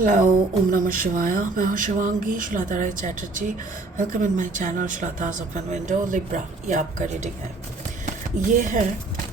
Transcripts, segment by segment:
Hello, Om Namah Shivaya. मैं हूँ Shivangi Shweta Rai Chatterjee. Welcome in my channel Shweta's open window. Libra, ये आपका रीडिंग है. ये है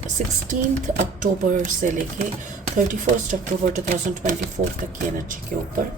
16 अक्टूबर से लेके 31 अक्टूबर 2024 तक की एनर्जी के ऊपर.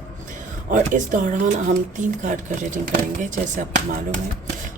और इस दौरान हम 3 कार्ड का रीडिंग करेंगे. जैसे आपको मालूम है,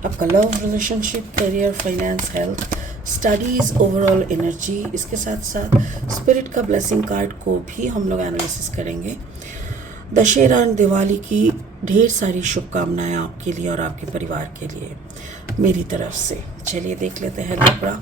आपका love, relationship, career, finance, health, studies, overall energy. इसके साथ साथ स्पिरिट का ब्लेसिंग कार्ड को भी हम लोग एनालिसिस करेंगे. दशहरा और दिवाली की ढेर सारी शुभकामनाएं आपके लिए और आपके परिवार के लिए मेरी तरफ से. चलिए देख लेते हैं लिब्रा.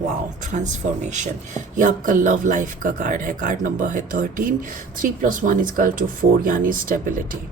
Wow, transformation. ये आपका लव लाइफ का कार्ड है. कार्ड नंबर है 13. 3+1=4 यानी स्टेबिलिटी.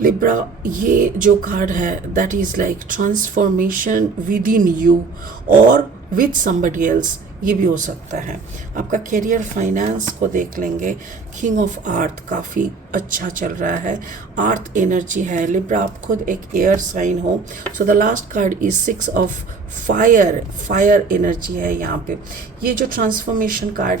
लिब्रा, ये जो कार्ड है that is like transformation with in you और विद समबडी एल्स. ये भी हो सकता है. आपका करियर, फाइनेंस को देख लेंगे. किंग ऑफ अर्थ काफ़ी अच्छा चल रहा है. अर्थ एनर्जी है. लिब्रा, आप खुद एक एयर साइन हो. So the last card is 6 of fire. Fire energy है यहाँ पे. ये जो ट्रांसफॉर्मेशन कार्ड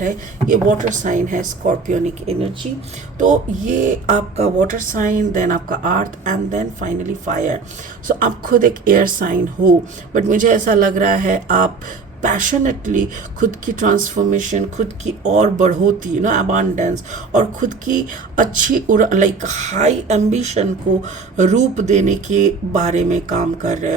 है ये वाटर साइन है, स्कॉर्पियोनिक एनर्जी. तो ये आपका वाटर साइन, देन आपका earth and then finally fire. So आप खुद एक एयर साइन हो, बट मुझे ऐसा लग रहा है आप पैशनेटली खुद की ट्रांसफॉर्मेशन, खुद की और बढ़ोती, अबांडेंस और खुद की अच्छी लाइक हाई एम्बिशन को रूप देने के बारे में काम कर रहे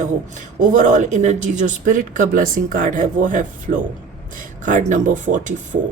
हो. ओवरऑल एनर्जी जो स्पिरिट का ब्लेसिंग कार्ड है वो है फ्लो. Card number 44.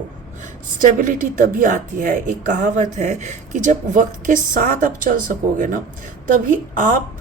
स्टेबिलिटी तभी आती है, एक कहावत है कि जब वक्त के साथ आप चल सकोगे ना, तभी आप,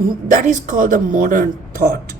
that is called the modern thought,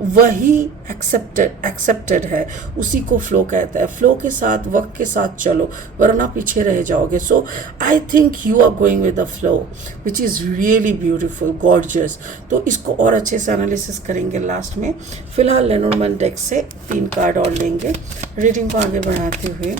वही एक्सेप्टेड है, उसी को फ्लो कहता है. फ्लो के साथ, वक्त के साथ चलो, वरना पीछे रह जाओगे. So I think you are going with the flow which is really beautiful, gorgeous. तो इसको और अच्छे से एनालिसिस करेंगे लास्ट में. फिलहाल लेनोर्मैन डेक से 3 कार्ड और लेंगे रीडिंग को आगे बढ़ाते हुए.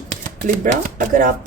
लिब्रा, अगर आप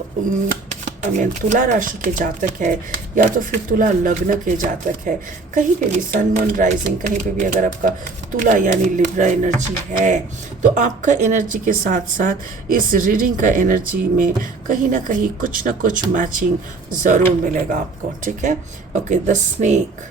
तुला राशि के जातक है या तो फिर तुला लग्न के जातक है, कहीं पे भी सन, मून, राइजिंग, कहीं पे भी अगर आपका तुला यानी लिब्रा एनर्जी है, तो आपका एनर्जी के साथ साथ इस रीडिंग का एनर्जी में कहीं ना कहीं कुछ ना कुछ मैचिंग ज़रूर मिलेगा आपको. ठीक है. ओके. द स्नेक,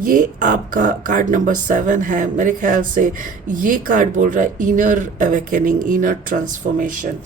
ये आपका कार्ड नंबर 7 है. मेरे ख्याल से ये कार्ड बोल रहा है inner awakening, inner transformation.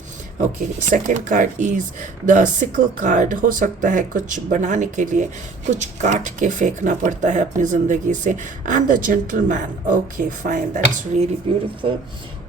Okay. Second card is the sickle card. हो सकता है कुछ बनाने के लिए कुछ काट के फेंकना पड़ता है अपनी ज़िंदगी से. And the gentleman. Okay, fine, that's really beautiful.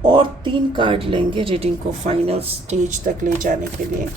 और 3 कार्ड लेंगे रीडिंग को फाइनल स्टेज तक ले जाने के लिए.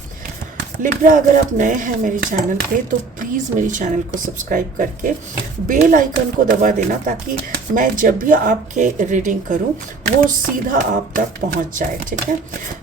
लिब्रा, अगर आप नए हैं मेरे चैनल पे तो प्लीज़ मेरे चैनल को सब्सक्राइब करके बेल आइकन को दबा देना, ताकि मैं जब भी आपके रीडिंग करूं वो सीधा आप तक पहुंच जाए. ठीक है.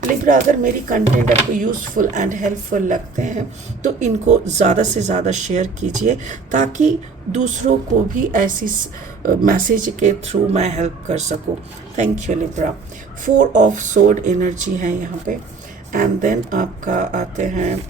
लिब्रा, अगर मेरी कंटेंट आपको यूज़फुल एंड हेल्पफुल लगते हैं तो इनको ज़्यादा से ज़्यादा शेयर कीजिए, ताकि दूसरों को भी ऐसी मैसेज के थ्रू मैं हेल्प कर सकूं. Thank you Libra. 4 of sword energy है यहाँ पे. एंड देन आपका आते हैं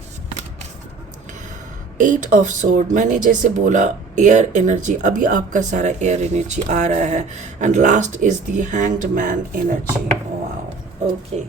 8 ऑफ सोर्ड. मैंने जैसे बोला एयर एनर्जी, अभी आपका सारा एयर एनर्जी आ रहा है. And last is the hanged man energy. Wow. Okay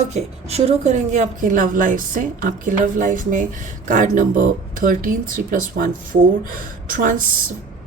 okay, शुरू करेंगे आपकी लव लाइफ से. आपकी लव लाइफ में कार्ड नंबर 13. 3+1=4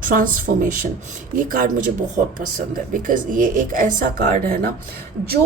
ट्रांसफॉर्मेशन. ये कार्ड मुझे बहुत पसंद है बिकॉज़ ये एक ऐसा कार्ड है ना जो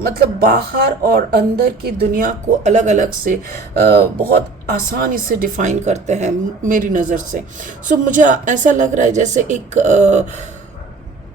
मतलब बाहर और अंदर की दुनिया को अलग अलग से बहुत आसानी से डिफ़ाइन करते हैं मेरी नज़र से. सो मुझे ऐसा लग रहा है जैसे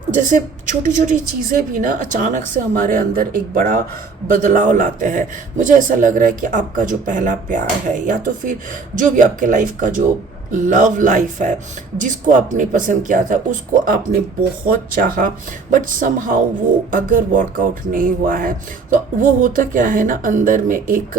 जैसे छोटी छोटी चीज़ें भी ना अचानक से हमारे अंदर एक बड़ा बदलाव लाते हैं. मुझे ऐसा लग रहा है कि आपका जो पहला प्यार है या तो फिर जो भी आपके लाइफ का जो लव लाइफ है, जिसको आपने पसंद किया था उसको आपने बहुत चाहा, बट समहाउ वो अगर वर्कआउट नहीं हुआ है तो वो होता क्या है ना, अंदर में एक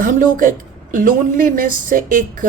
हम लोगों का एक लोनलीनेस से एक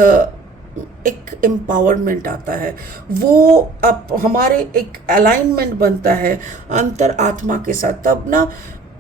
एम्पावरमेंट आता है. वो अब हमारे एक अलाइनमेंट बनता है अंतर आत्मा के साथ. तब ना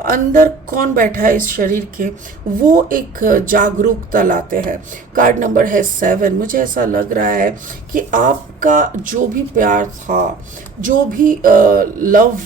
अंदर कौन बैठा है इस शरीर के, वो एक जागरूकता लाते हैं. कार्ड नंबर है 7. मुझे ऐसा लग रहा है कि आपका जो भी प्यार था, जो भी लव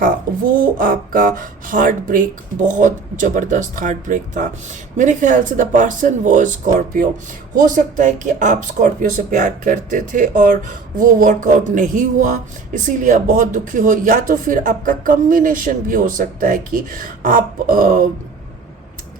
था वो आपका हार्ट ब्रेक, बहुत ज़बरदस्त हार्ट ब्रेक था। मेरे ख्याल से द पर्सन वॉज स्कॉर्पियो। हो सकता है कि आप स्कॉर्पियो से प्यार करते थे और वो वर्कआउट नहीं हुआ, इसीलिए आप बहुत दुखी हो, या तो फिर आपका कॉम्बिनेशन भी हो सकता है कि आप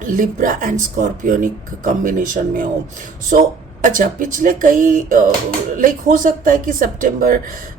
लिब्रा एंड स्कॉर्पियोनिक कॉम्बिनेशन में हो। सो अच्छा, पिछले कई लाइक हो सकता है कि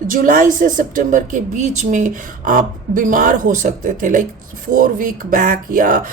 जुलाई से सितंबर के बीच में आप बीमार हो सकते थे, लाइक 4 वीक बैक, या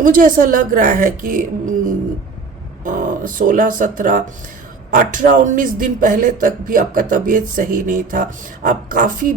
मुझे ऐसा लग रहा है कि 16, 17, 18, 19 दिन पहले तक भी आपका तबीयत सही नहीं था। आप काफ़ी,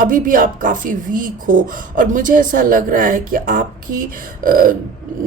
अभी भी आप काफ़ी वीक हो, और मुझे ऐसा लग रहा है कि आपकी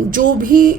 जो भी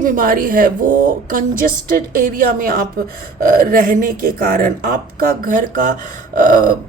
बीमारी है वो कंजेस्टेड एरिया में आप रहने के कारण, आपका घर का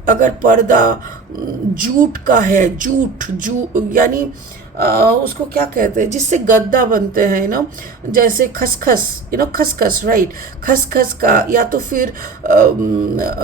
अगर पर्दा जूट का है, यानी उसको क्या कहते हैं जिससे गद्दा बनते हैं ना, जैसे खसखस राइट, खसखस का, या तो फिर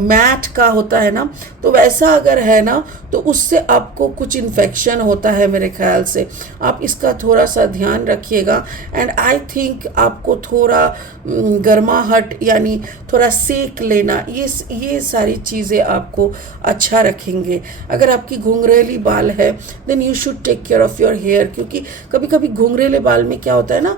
मैट का होता है ना, तो वैसा अगर है ना तो उससे आपको कुछ इन्फेक्शन होता है। मेरे ख्याल से आप इसका थोड़ा सा ध्यान रखिएगा। एंड आई थिंक आपको थोड़ा गर्माहट यानी थोड़ा सेक लेना, ये सारी चीज़ें आपको अच्छा रखेंगे। अगर आपकी घुंघरेली बाल है then you should take care of your hair, क्योंकि कभी कभी घुंघरेले बाल में क्या होता है ना,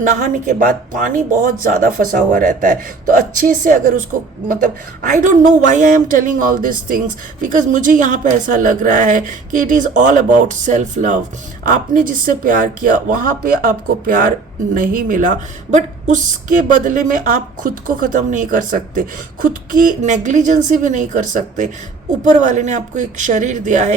नहाने के बाद पानी बहुत ज़्यादा फंसा हुआ रहता है, तो अच्छे से अगर उसको, मतलब I don't know why I am telling all this things, because मुझे यहाँ पे ऐसा लग रहा है कि it is all about self love. आपने जिससे प्यार किया वहाँ पे आपको प्यार नहीं मिला, बट उसके बदले में आप खुद को ख़त्म नहीं कर सकते, खुद की नेग्लिजेंसी भी नहीं कर सकते। ऊपर वाले ने आपको एक शरीर दिया है,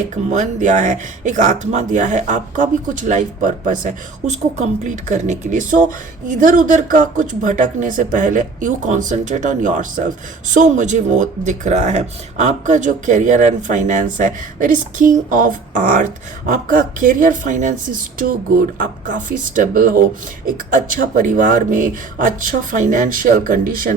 एक मन दिया है, एक आत्मा दिया है, आपका भी कुछ लाइफ पर्पस है उसको कंप्लीट करने के लिए। सो इधर उधर का कुछ भटकने से पहले you concentrate on yourself. So मुझे वो दिख रहा है। आपका जो करियर एंड फाइनेंस है that is king of earth. आपका career finance is too good, आप काफ़ी स्टेबल हो, एक अच्छा परिवार में, अच्छा फाइनेंशियल कंडीशन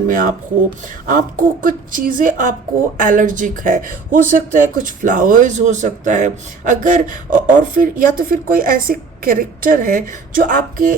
में आप हो। आपको कुछ चीज़ें आपको एलर्जिक है, हो सकता है कुछ फ्लावर्स हो सकता है, अगर, और फिर या तो फिर कोई ऐसी कैरेक्टर है जो आपके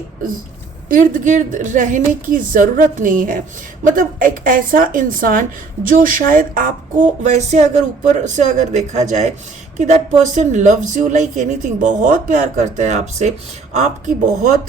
इर्द गिर्द रहने की ज़रूरत नहीं है, मतलब एक ऐसा इंसान जो शायद आपको, वैसे अगर ऊपर से अगर देखा जाए कि that person loves you like anything, बहुत प्यार करते हैं आपसे, आपकी बहुत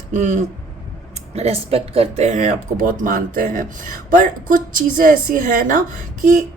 रेस्पेक्ट करते हैं, आपको बहुत मानते हैं, पर कुछ चीज़ें ऐसी है ना कि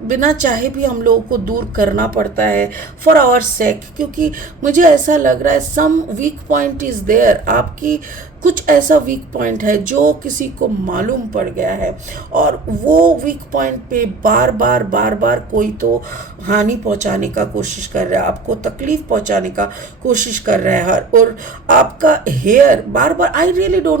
बिना चाहे भी हम लोगों को दूर करना पड़ता है फॉर आवर सेक, क्योंकि मुझे ऐसा लग रहा है सम वीक पॉइंट इज़ देयर। आपकी कुछ ऐसा वीक पॉइंट है जो किसी को मालूम पड़ गया है, और वो वीक पॉइंट पे बार बार कोई तो हानि पहुंचाने का कोशिश कर रहा है, आपको तकलीफ पहुंचाने का कोशिश कर रहा है। और आपका हेयर बार बार, I really don't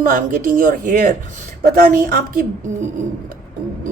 know, I am getting your hair, पता नहीं आपकी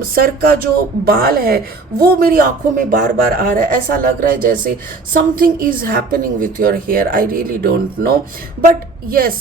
सर का जो बाल है वो मेरी आंखों में बार बार आ रहा है, ऐसा लग रहा है जैसे something is happening with your hair, I really don't know, but yes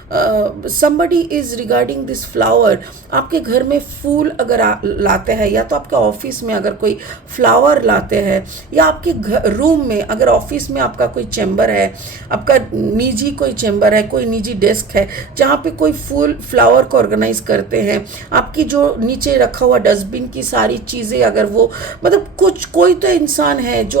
somebody is regarding this flower. आपके घर में फूल अगर लाते हैं, या तो आपके ऑफिस में अगर कोई फ्लावर लाते हैं, या आपके रूम में, अगर ऑफिस में आपका कोई चैम्बर है, आपका निजी कोई चैम्बर है, कोई निजी डेस्क है जहाँ पे कोई फ्लावर को ऑर्गेनाइज करते हैं, आपकी जो नीचे रखा हुआ डस्टबिन की सारी चीज़ें, अगर वो, मतलब कोई तो इंसान है जो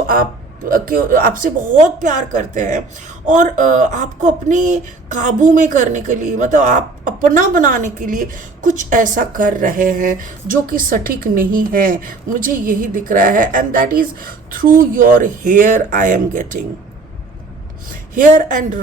आपसे बहुत प्यार करते हैं और आपको अपने काबू में करने के लिए, मतलब आप अपना बनाने के लिए कुछ ऐसा कर रहे हैं जो कि सटीक नहीं है, मुझे यही दिख रहा है। And that is through your hair I am getting hair and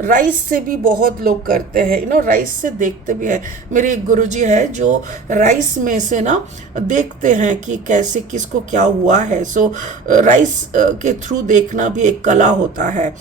rice से भी बहुत लोग करते हैं, राइस से देखते भी हैं। मेरे एक गुरुजी है जो राइस में से ना देखते हैं कि कैसे किसको क्या हुआ है। सो राइस के थ्रू देखना भी एक कला होता है,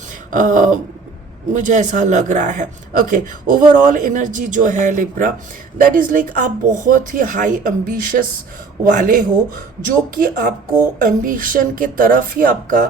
मुझे ऐसा लग रहा है। ओके, ओवरऑल एनर्जी जो है लिब्रा, दैट इज़ लाइक आप बहुत ही हाई एम्बिशियस वाले हो, जो कि आपको एम्बिशन के तरफ ही आपका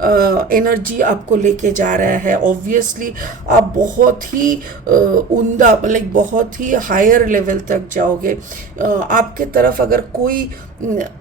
एनर्जी आपको लेके जा रहा है। ऑब्वियसली आप बहुत ही उम्दा लाइक बहुत ही हायर लेवल तक जाओगे। आपके तरफ अगर कोई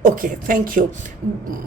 ओके थैंक यू,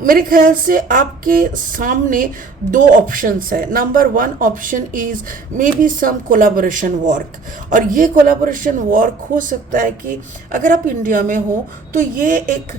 मेरे ख्याल से आपके सामने दो ऑप्शंस है। Number one option is maybe some collaboration work, और ये कोलाबोरेशन वर्क हो सकता है कि अगर आप इंडिया में हो तो ये एक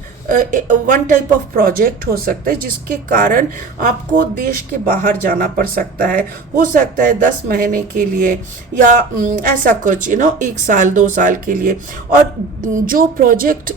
वन टाइप ऑफ प्रोजेक्ट हो सकता है जिसके कारण आपको देश के बाहर जाना पड़ सकता है। हो सकता है 10 महीने के लिए या ऐसा कुछ 1 साल 2 साल के लिए। और जो प्रोजेक्ट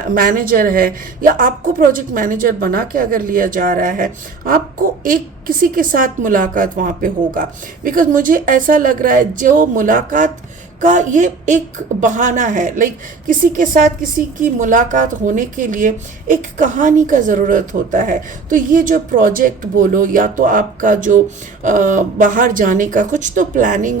मैनेजर है या आपको प्रोजेक्ट मैनेजर बना के अगर लिया जा रहा है, आपको एक किसी के साथ मुलाकात वहाँ पे होगा। बिकॉज मुझे ऐसा लग रहा है जो मुलाकात का ये एक बहाना है, लाइक किसी के साथ किसी की मुलाकात होने के लिए एक कहानी का ज़रूरत होता है। तो ये जो प्रोजेक्ट बोलो या तो आपका जो बाहर जाने का कुछ तो प्लानिंग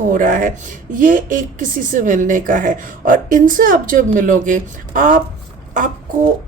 हो रहा है, ये एक किसी से मिलने का है। और इनसे आप जब मिलोगे आपको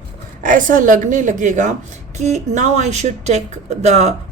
ऐसा लगने लगेगा कि now I should take the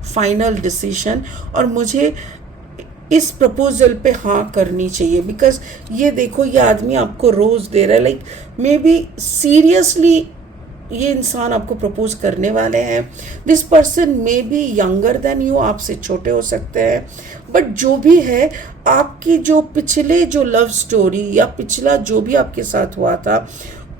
final decision और मुझे इस प्रपोजल पे हाँ करनी चाहिए। बिकॉज ये देखो, ये आदमी आपको रोज़ दे रहा है, लाइक मे बी सीरियसली ये इंसान आपको प्रपोज करने वाले हैं। This person may be younger than you, आपसे छोटे हो सकते हैं, बट जो भी है आपकी जो पिछले जो लव स्टोरी या पिछला जो भी आपके साथ हुआ था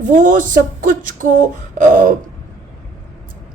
वो सब कुछ को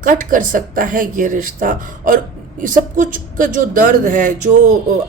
कट कर सकता है ये रिश्ता। और सब कुछ का जो दर्द है जो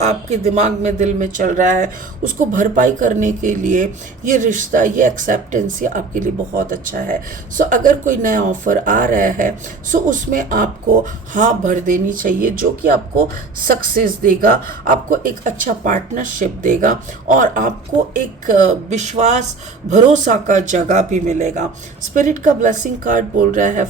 आपके दिमाग में दिल में चल रहा है उसको भरपाई करने के लिए ये रिश्ता, ये एक्सेप्टेंस ये आपके लिए बहुत अच्छा है। सो अगर कोई नया ऑफ़र आ रहा है सो उसमें आपको हाँ भर देनी चाहिए, जो कि आपको सक्सेस देगा, आपको एक अच्छा पार्टनरशिप देगा और आपको एक विश्वास भरोसा का जगह भी मिलेगा। स्पिरिट का ब्लेसिंग कार्ड बोल रहा है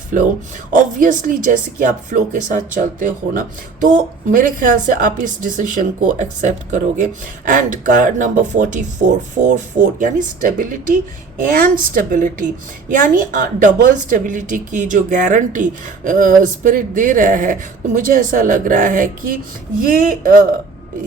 फ्लो। ऑब्वियसली जैसे कि आप फ्लो के साथ चलते हो ना, तो मेरे ख्याल से आप इस डिसीजन को एक्सेप्ट करोगे। एंड कार्ड नंबर 44 यानी स्टेबिलिटी एंड स्टेबिलिटी, यानी डबल स्टेबिलिटी की जो गारंटी स्पिरिट दे रहा है। तो मुझे ऐसा लग रहा है कि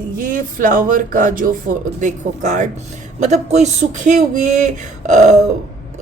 ये फ्लावर का जो देखो कार्ड, मतलब कोई सूखे हुए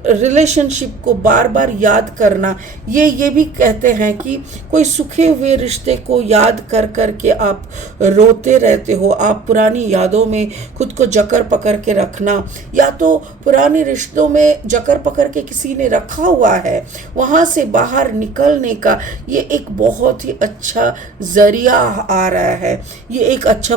रिलेशनशिप को बार बार याद करना, ये भी कहते हैं कि कोई सूखे हुए रिश्ते को याद कर कर के आप रोते रहते हो। आप पुरानी यादों में खुद को जकड़ पकड़ के रखना, या तो पुराने रिश्तों में जकड़ पकड़ के किसी ने रखा हुआ है, वहाँ से बाहर निकलने का ये एक बहुत ही अच्छा ज़रिया आ रहा है, ये एक अच्छा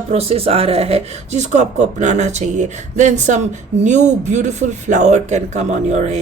प्रोसेस आ रहा है जिसको आपको अपनाना चाहिए। Then some new beautiful flower can come on your hair,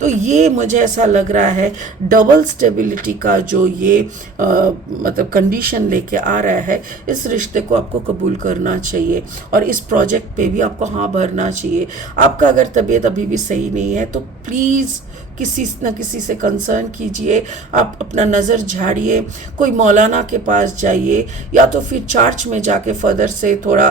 तो ये मुझे ऐसा लग रहा है डबल स्टेबिलिटी का जो ये मतलब कंडीशन लेके आ रहा है, इस रिश्ते को आपको कबूल करना चाहिए और इस प्रोजेक्ट पे भी आपको हाँ भरना चाहिए। आपका अगर तबीयत अभी भी सही नहीं है तो प्लीज़ किसी न किसी से कंसर्न कीजिए, आप अपना नज़र झाड़िए, कोई मौलाना के पास जाइए या तो फिर चर्च में जाके फर्दर से थोड़ा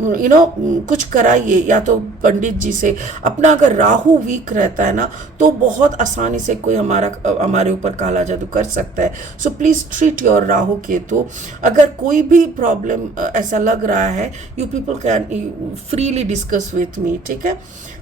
कुछ कराइए, या तो पंडित जी से। अपना अगर राहु वीक रहता है ना तो बहुत आसानी से कोई हमारे ऊपर काला जादू कर सकता है। So please treat your Rahu Ketu. अगर कोई भी प्रॉब्लम ऐसा लग रहा है, you people can freely discuss with me, ठीक है।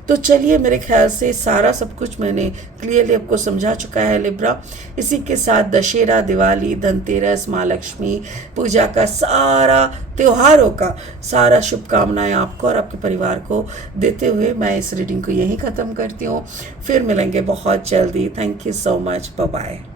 तो चलिए, मेरे ख्याल से सारा सब कुछ मैंने क्लियरली आपको समझा चुका है लिब्रा। इसी के साथ दशहरा, दिवाली, धनतेरस, माँ लक्ष्मी पूजा का सारा त्योहारों का सारा शुभकामनाएं आपको और आपके परिवार को देते हुए मैं इस रीडिंग को यहीं ख़त्म करती हूँ। फिर मिलेंगे बहुत जल्दी। Thank you so much, bye bye.